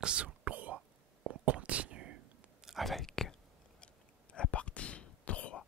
Dark Souls 3. On continue avec la partie 3.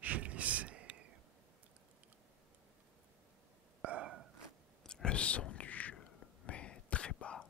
J'ai laissé le son du jeu, mais très bas.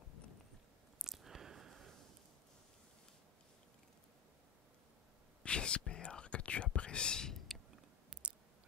J'espère que tu apprécies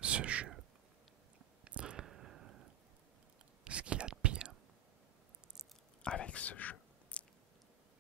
ce jeu. Ce qu'il y a de bien avec ce jeu,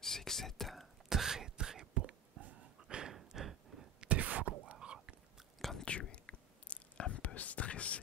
c'est que c'est un très très bon défouloir quand tu es un peu stressé.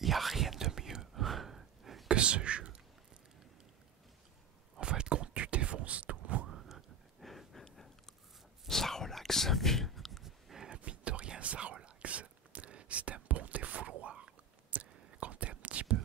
Il n'y a rien de mieux que ce jeu. En fait, quand tu défonces tout, ça relaxe. Mine de rien, ça relaxe. C'est un bon défouloir. Quand t'es un petit peu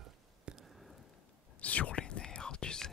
sur les nerfs, tu sais.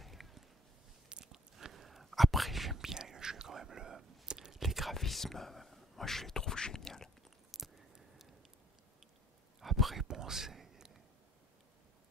Après, j'aime bien le jeu quand même. Les graphismes, moi je les trouve géniaux. Après, bon, c'est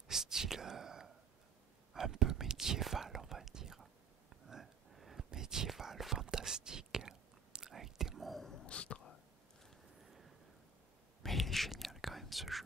style un peu médiéval, on va dire. Hein. Médiéval, fantastique, avec des monstres. Mais il est génial quand même ce jeu.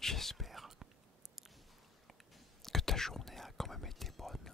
J'espère que ta journée a quand même été bonne.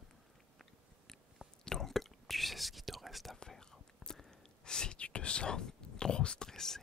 Donc, tu sais ce qu'il te reste à faire. Si tu te sens trop stressé,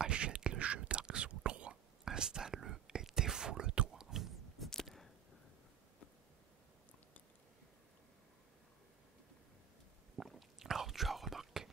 achète le jeu Dark Souls 3, installe-le et défoule-toi. Alors, tu as remarqué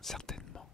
certainement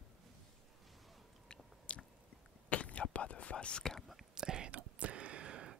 qu'il n'y a pas de face cam. Eh non,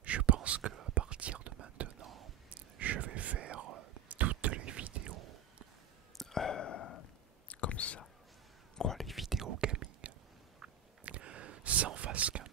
je pense que à partir de maintenant, je vais faire toutes les vidéos comme ça. Quoi, les vidéos gaming sans face cam.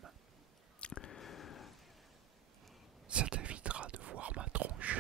Ça t'évitera de voir ma tronche.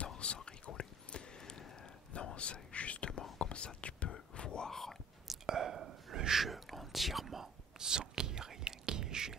Non, sans rigoler. Non, c'est justement comme ça tu peux voir le jeu entièrement sans qu'il y ait rien qui gêne.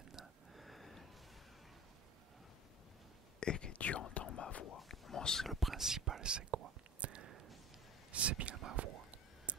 Et que tu entends ma voix. Moi, c'est le principal, c'est quoi? C'est bien ma voix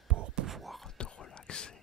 pour pouvoir te relaxer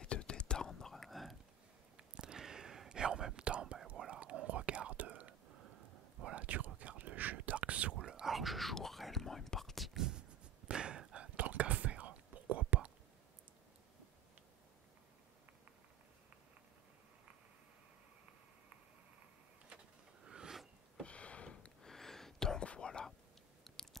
et te détendre. Hein. Et en même temps, ben voilà, on regarde. Voilà, tu regardes le jeu Dark Souls. Alors je joue réellement une partie. Tant qu'à faire, pourquoi pas. Donc voilà.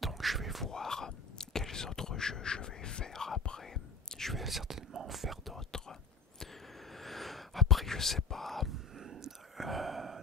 Donc je vais voir quels autres jeux je vais faire après. Je vais certainement en faire d'autres. Après, je sais pas.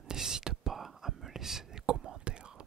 N'hésite pas à me laisser des commentaires.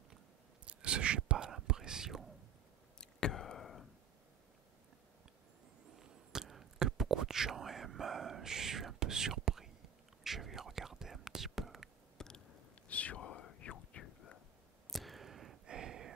Parce que j'ai pas l'impression que, que beaucoup de gens aiment. Je suis un peu surpris. Je vais regarder un petit peu sur YouTube. Et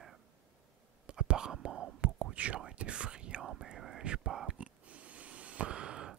apparemment, beaucoup de gens étaient friands, mais je sais pas.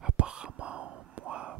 Apparemment, moi,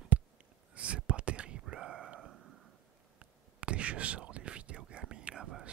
c'est pas terrible. Dès que je sors des vidéos gaming, là, bah,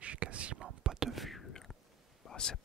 j'ai quasiment pas de vues. Bah, c'est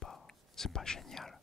pas génial.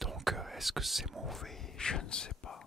Donc, est-ce que c'est mauvais? Je ne sais pas.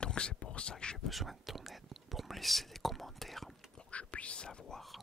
Donc, c'est pour ça que j'ai besoin de ton aide pour me laisser des commentaires pour que je puisse savoir.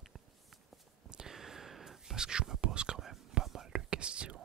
Parce que je me pose quand même pas mal de questions.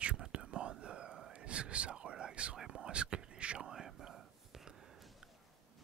Je me demande est-ce que ça relaxe vraiment? Est-ce que les gens aiment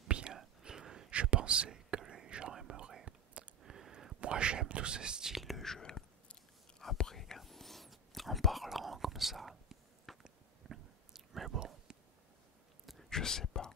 bien? Je pensais que les gens aimeraient. Moi j'aime tous ces styles de jeu. Après, en parlant comme ça. Mais bon, je sais pas.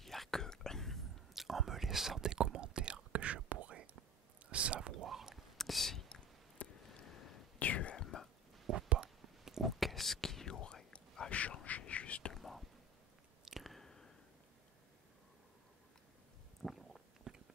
Il n'y a que en me laissant des commentaires que je pourrais savoir si tu aimes ou pas, ou qu'est-ce qu'il y aurait à changer justement.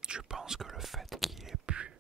Je pense que le fait qu'il ait pu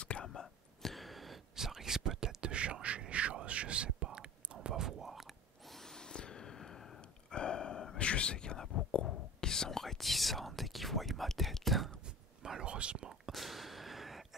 scam. Ça risque peut-être de changer les choses, je sais pas. On va voir. Je sais qu'il y en a beaucoup qui sont réticents et qui voient ma tête, malheureusement.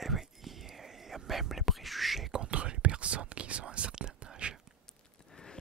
Et oui, il y a même les préjugés contre les personnes qui ont un certain âge.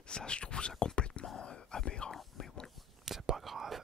Ça, je trouve ça complètement aberrant, mais bon, c'est pas grave.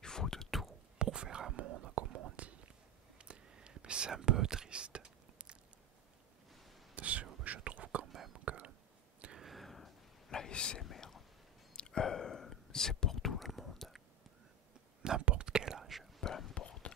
Il faut de tout pour faire un monde, comme on dit. Mais c'est un peu triste. Je trouve quand même que la SMR, c'est pour tout le monde. N'importe quel âge, peu importe.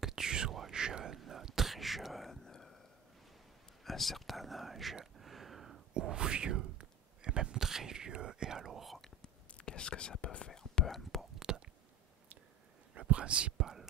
Que tu sois jeune, très jeune, un certain âge, ou vieux, et même très vieux, et alors, qu'est-ce que ça peut faire? Peu importe. Le principal,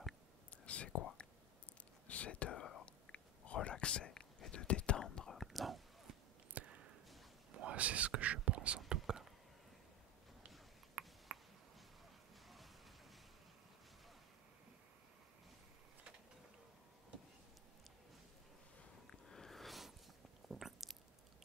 c'est quoi? C'est de relaxer et de détendre, non? Moi, c'est ce que je pense en tout cas.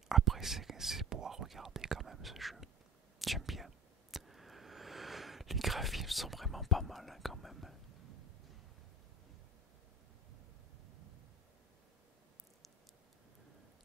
Après, c'est beau à regarder quand même ce jeu. J'aime bien. Les graphismes sont vraiment pas mal hein, quand même.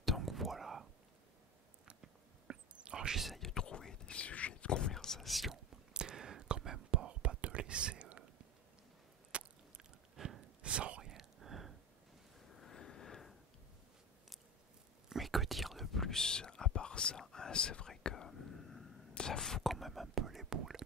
Donc voilà. Alors j'essaye de trouver des sujets de conversation. Quand même pour pas te laisser sans rien. Mais que dire de plus à part ça hein, c'est vrai que ça fout quand même un peu les boules.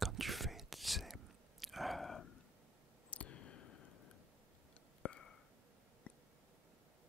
Quand tu fais, tu sais,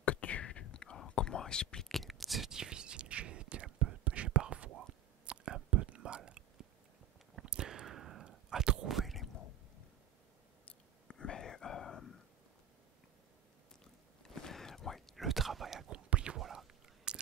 que tu... comment expliquer? C'est difficile, j'ai parfois un peu de mal à trouver les mots. Mais ouais, le travail accompli, voilà.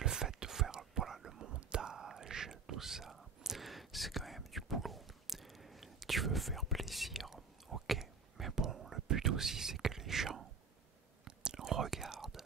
Le fait de faire voilà, le montage, tout ça, c'est quand même du boulot. Tu veux faire plaisir, ok. Mais bon, le but aussi c'est que les gens regardent.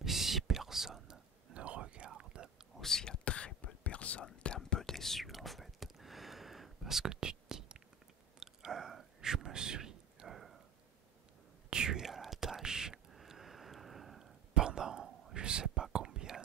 Mais si personne ne regarde, ou s'il y a très peu de personnes, t'es un peu déçu en fait. Parce que tu te dis, je me suis tué à la tâche pendant je sais pas combien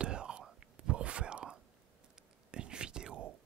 d'heures pour faire une vidéo,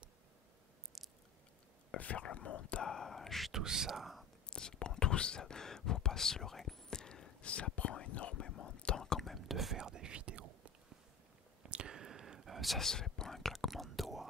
faire le montage, tout ça. Bon, tout ça, faut pas se leurrer. Ça prend énormément de temps quand même de faire des vidéos. Ça se fait pas un claquement de doigts.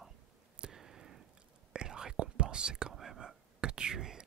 Et la récompense, c'est quand même que tu aies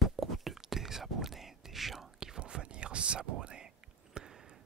beaucoup des abonnés, des gens qui vont venir s'abonner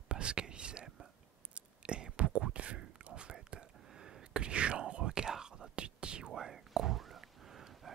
parce qu'ils aiment. Et beaucoup de vues, en fait. Que les gens regardent, tu te dis, ouais, cool,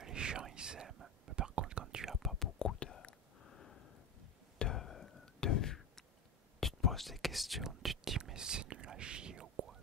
les gens ils aiment. Mais par contre, quand tu as pas beaucoup de vues, tu te poses des questions, tu te dis, mais c'est nul à chier ou quoi?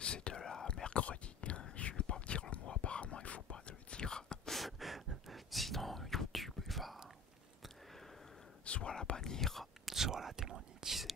C'est de la mercredi. Je vais pas dire le mot, apparemment, il faut pas le dire. Sinon, YouTube il va soit la bannir, soit la démonétiser.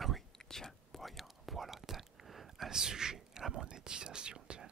Ah oui, tiens, voyons, voilà, tiens, un sujet, la monétisation, tiens.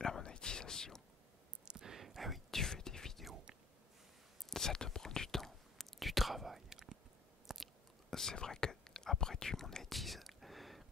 La monétisation. Eh oui, tu fais des vidéos, ça te prend du temps, du travail. C'est vrai que après tu monétises,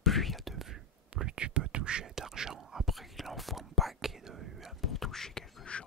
plus il y a de vues, plus tu peux toucher d'argent. Après, il en faut un paquet de vues hein, pour toucher quelque chose.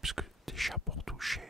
Parce que déjà pour toucher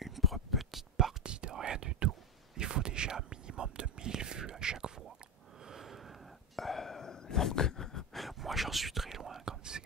une petite partie de rien du tout, il faut déjà un minimum de 1000 vues à chaque fois. Donc, moi j'en suis très loin.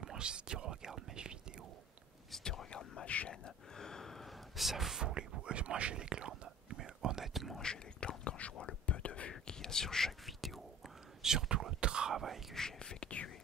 Moi, si tu regardes mes vidéos, si tu regardes ma chaîne, ça fout les boules. Moi j'ai les glandes, mais honnêtement j'ai les glandes quand je vois le peu de vues qu'il y a sur chaque vidéo, surtout le travail que j'ai effectué.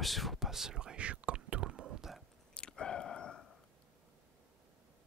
Il faut pas se leurrer, je suis comme tout le monde.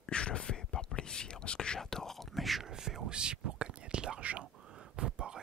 Je le fais par plaisir parce que j'adore, mais je le fais aussi pour gagner de l'argent,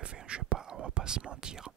fais, je sais pas, on va pas se mentir,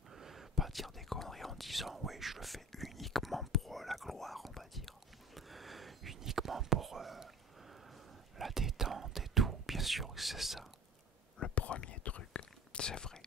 pas dire des conneries en disant oui, je le fais uniquement pour la gloire, on va dire, uniquement pour la détente et tout. Bien sûr que c'est ça, le premier truc, c'est vrai.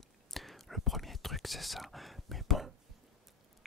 Le premier truc, c'est ça. Mais bon,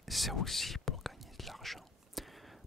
c'est aussi pour gagner de l'argent.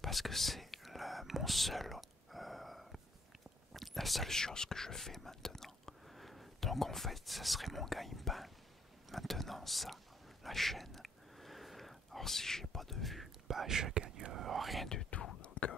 Parce que c'est la seule chose que je fais maintenant. Donc en fait, ça serait mon gagne-pain. Maintenant, ça, la chaîne. Alors si j'ai pas de vues, bah je gagne rien du tout. Donc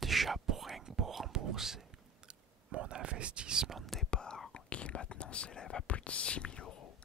déjà pour rembourser mon investissement de départ, qui maintenant s'élève à plus de 6 000 euros.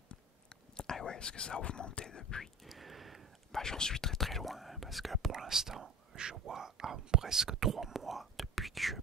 Ah ouais, est-ce que ça a augmenté depuis? Bah j'en suis très très loin, hein, parce que pour l'instant, je vois en presque 3 mois depuis que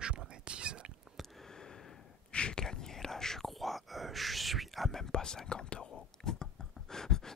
je monétise. J'ai gagné là, je crois, je suis à même pas 50 euros.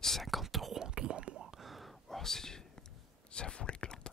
50 euros en 3 mois. Oh, ça fout les glandes.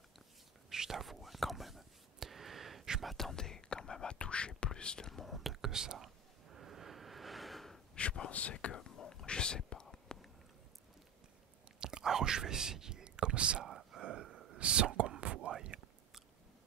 Je t'avoue, hein, quand même. Je m'attendais quand même à toucher plus de monde que ça. Je pensais que, bon, je sais pas. Alors je vais essayer comme ça, sans qu'on me voie.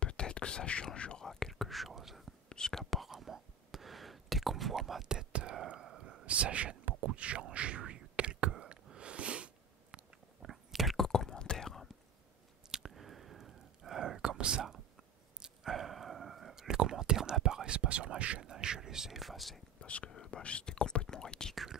Peut-être que ça changera quelque chose. Parce qu'apparemment, dès qu'on voit ma tête, ça gêne beaucoup de gens. J'ai eu quelques commentaires comme ça. Les commentaires n'apparaissent pas sur ma chaîne, hein, je les ai effacés parce que bah, c'était complètement ridicule.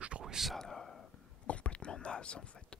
Je trouvais ça complètement naze en fait,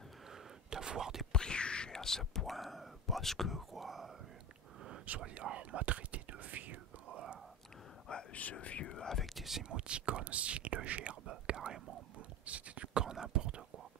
d'avoir des préjugés à ce point, parce que quoi, soit on m'a traité de vieux, voilà. Ouais, ce vieux avec des émoticônes style de gerbe, carrément, bon, c'était du grand n'importe quoi.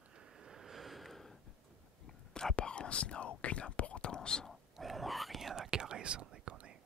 L'apparence n'a aucune importance, on n'a rien à carrer sans déconner.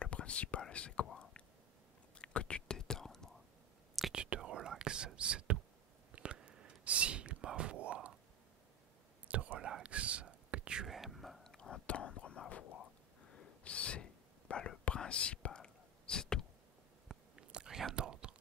Le principal c'est quoi? Que tu te détendes, que tu te relaxes, c'est tout. Si ma voix te relaxe, que tu aimes entendre ma voix, c'est le principal, c'est tout. Rien d'autre.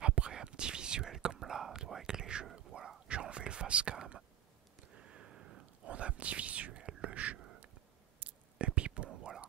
Après un petit visuel comme là, toi avec les jeux, voilà, j'ai enlevé le face cam. On a un petit visuel, le jeu. Et puis bon, voilà.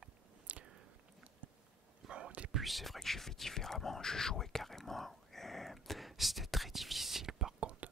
Bon, au début, c'est vrai que j'ai fait différemment. Je jouais carrément. Et c'était très difficile par contre.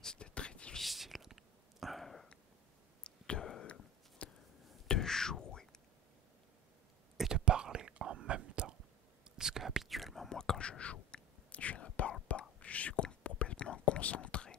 C'était très difficile de, de jouer et de parler en même temps. Parce qu'habituellement, moi, quand je joue, je ne parle pas. Je suis complètement concentré.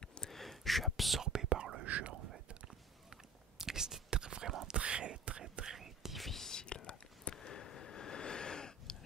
Je suis absorbé par le jeu en fait. Et c'était vraiment très très très difficile.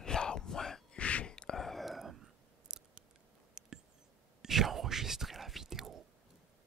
Là au moins j'ai enregistré la vidéo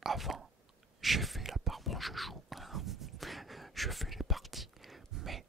avant. J'ai fait la part, bon je joue, hein. Je fais les parties. Mais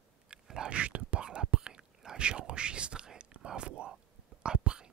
là je te parle après. Là j'ai enregistré ma voix après.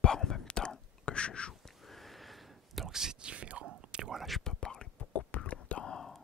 Pas en même temps que je joue. Donc c'est différent. Tu vois là je peux parler beaucoup plus longtemps.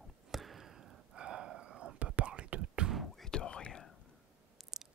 On peut parler de tout et de rien.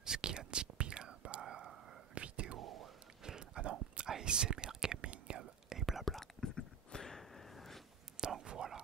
Ce qui indique bien, vidéo, ah non, ASMR gaming et blabla. Donc voilà.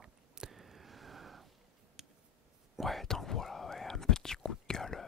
Ouais, donc voilà, ouais, un petit coup de gueule.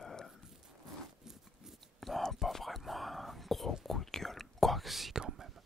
Non, pas vraiment un gros coup de gueule. Quoique si quand même.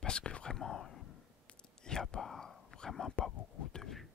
Parce que vraiment, il n'y a pas vraiment pas beaucoup de vues.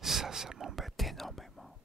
Ça m'embête énormément.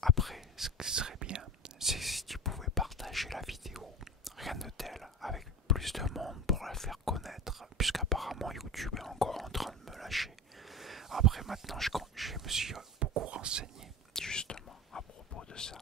Après, ce qui serait bien, c'est si tu pouvais partager la vidéo, rien de tel, avec plus de monde pour la faire connaître, puisqu'apparemment YouTube est encore en train de me lâcher. Après, maintenant, je me suis beaucoup renseigné, justement, à propos de ça.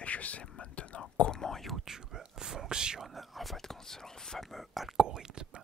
Et je sais maintenant comment YouTube fonctionne, en fait, quand c'est leur fameux algorithme.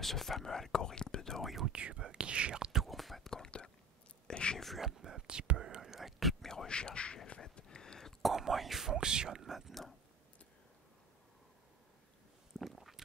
Ce fameux algorithme de YouTube qui gère tout, en fait, et j'ai vu un petit peu, avec toutes mes recherches que j'ai faites, comment il fonctionne maintenant.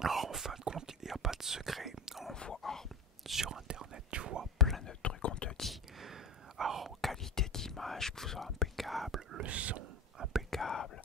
Alors en fin de compte, il n'y a pas de secret. On voit, sur internet, tu vois plein de trucs, on te dit alors qualité d'image, que ce soit impeccable, le son impeccable,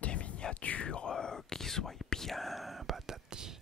des miniatures qui soient bien, patati,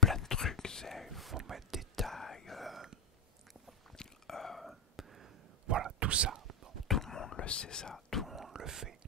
plein de trucs, il faut mettre des tags, voilà, tout ça. Bon, tout le monde le sait ça, tout le monde le fait.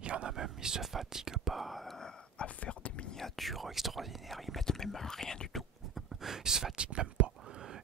Il y en a même, ils se fatiguent pas à faire des miniatures extraordinaires, ils mettent même rien du tout. Ils se fatiguent même pas.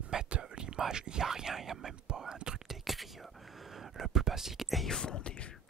Ils mettent l'image, il n'y a rien, il n'y a même pas un truc décrit le plus basique et ils font des vues.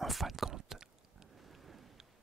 En fin de compte,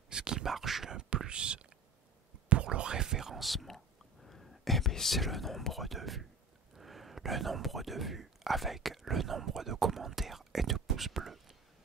ce qui marche le plus pour le référencement, eh bien, c'est le nombre de vues. Le nombre de vues avec le nombre de commentaires et de pouces bleus.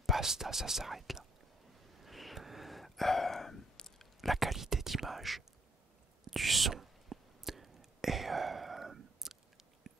Basta, ça s'arrête là. La qualité d'image, du son et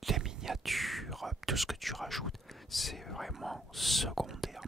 les miniatures, tout ce que tu rajoutes, c'est vraiment secondaire,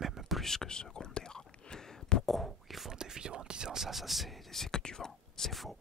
même plus que secondaire. Beaucoup, ils font des vidéos en disant ça c'est que du vent, c'est faux.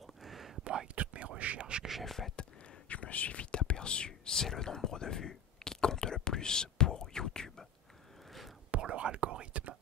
Moi, avec toutes mes recherches que j'ai faites, je me suis vite aperçu, c'est le nombre de vues qui compte le plus pour YouTube, pour leur algorithme.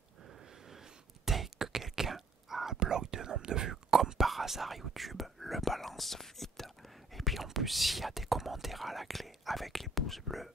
Dès que quelqu'un a un bloc de nombre de vues, comme par hasard YouTube le balance vite. Et puis en plus, s'il y a des commentaires à la clé avec les pouces bleus,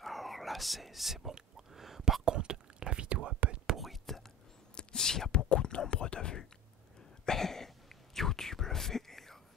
alors là c'est bon. Par contre, la vidéo peut être pourrite. S'il y a beaucoup de nombre de vues, mais YouTube le fait.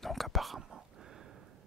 Donc apparemment,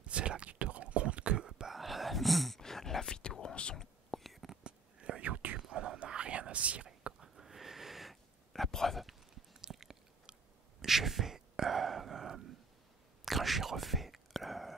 c'est là que tu te rends compte que la vidéo en son YouTube, on n'en a rien à cirer, quoi. La preuve, j'ai fait quand j'ai refait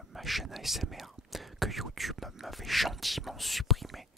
ma chaîne ASMR que YouTube m'avait gentiment supprimé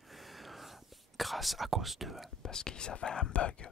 grâce à cause d'eux, parce qu'ils avaient un bug.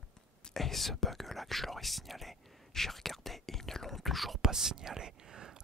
Et ce bug-là que je leur ai signalé, j'ai regardé et ils ne l'ont toujours pas signalé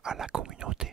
à la communauté,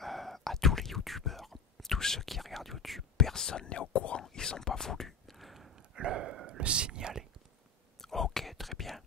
à tous les youtubeurs, tous ceux qui regardent YouTube. Personne n'est au courant, ils n'ont pas voulu le signaler. Ok, très bien.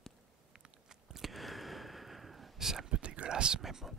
C'est un peu dégueulasse, mais bon.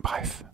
Bref.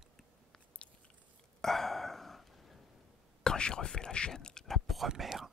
Quand j'ai refait la chaîne, la première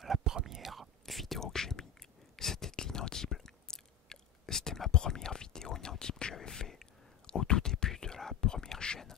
vidéo que j'ai mis, c'était de l'inaudible. C'était ma première vidéo inaudible que j'avais fait au tout début de la première chaîne.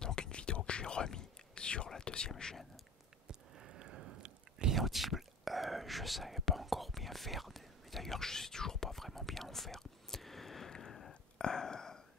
Donc une vidéo que j'ai remis sur la deuxième chaîne. L'inaudible, je savais pas encore bien faire. Mais d'ailleurs, je sais toujours pas vraiment bien en faire.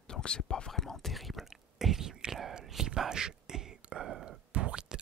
Donc c'est pas vraiment terrible. Et l'image est pourrite.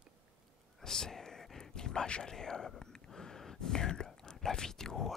L'image elle est nulle. La vidéo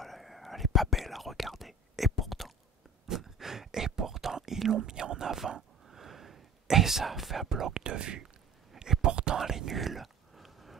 elle est pas belle à regarder. Et pourtant ils l'ont mis en avant. Et ça a fait un bloc de vue. Et pourtant elle est nulle.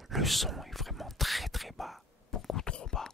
Le son est vraiment très très bas. Beaucoup trop bas.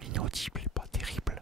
L'inaudible est pas terrible.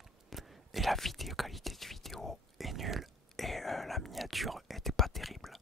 Et la qualité de vidéo est nulle. Et la miniature était pas terrible.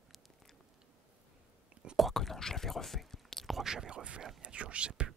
Quoique non, je l'avais refait. Je crois que j'avais refait la miniature, je sais plus.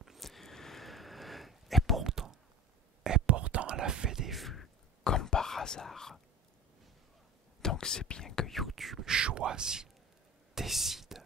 Et pourtant, elle a fait des vues, comme par hasard. Donc c'est bien que YouTube choisit, décide.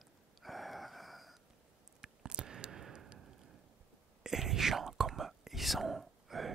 Et les gens, comme ils ont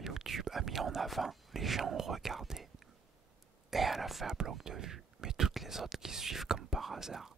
YouTube a mis en avant, les gens ont regardé. Et elle a fait un bloc de vues. Mais toutes les autres qui suivent comme par hasard,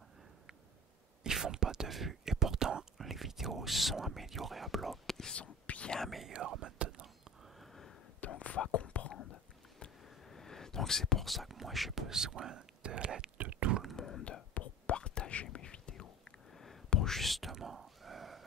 ils font pas de vues. Et pourtant, les vidéos sont améliorées à bloc. Ils sont bien meilleurs maintenant. Donc va comprendre. Donc c'est pour ça que moi j'ai besoin de l'aide de tout le monde pour partager mes vidéos. Pour justement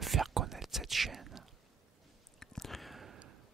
faire connaître cette chaîne.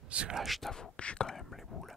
Parce que là je t'avoue que j'ai quand même les boules.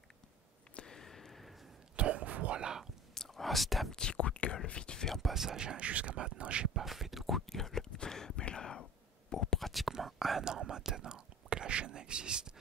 Donc voilà. C'était un petit coup de gueule vite fait en passage. Jusqu'à maintenant j'ai pas fait de coup de gueule. Mais là, pratiquement un an maintenant que la chaîne existe,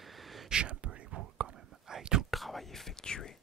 j'ai un peu les boules quand même. Avec tout le travail effectué.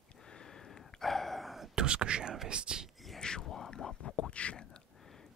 Tout ce que j'ai investi, et je vois moi beaucoup de chaînes,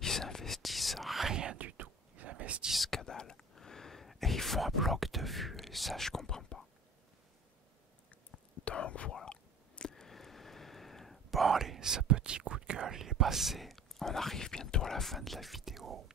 ils investissent rien du tout, ils investissent que dalle, et ils font un bloc de vues, et ça je comprends pas. Donc voilà. Bon allez, ce petit coup de gueule il est passé, on arrive bientôt à la fin de la vidéo.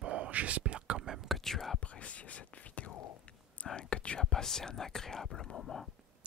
Bon, j'espère quand même que tu as apprécié cette vidéo, hein, que tu as passé un agréable moment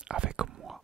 avec moi.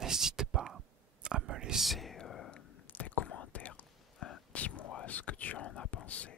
N'hésite pas à me laisser des commentaires. Hein. Dis-moi ce que tu en as pensé,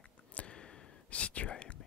si tu as aimé.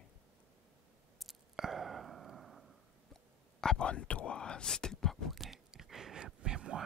Abonne-toi si t'es pas abonné. Mets-moi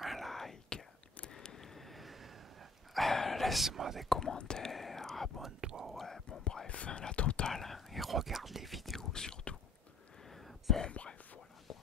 un like. Laisse-moi des commentaires. Abonne-toi, ouais. Bon, bref, la totale. Hein, et regarde les vidéos surtout. Bon, bref, voilà quoi.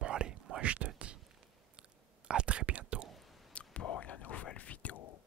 Bon, allez, moi je te dis à très bientôt pour une nouvelle vidéo.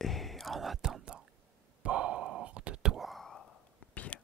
Et en attendant, porte-toi bien.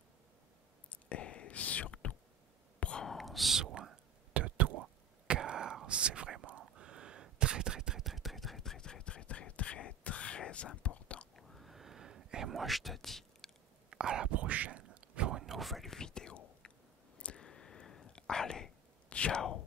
Et surtout, prends soin de toi. Car c'est vraiment très très très très très très très très très très très très important. Et moi je te dis à la prochaine pour une nouvelle vidéo. Allez, ciao,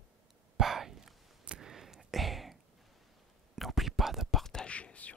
bye. Et n'oublie pas de partager sur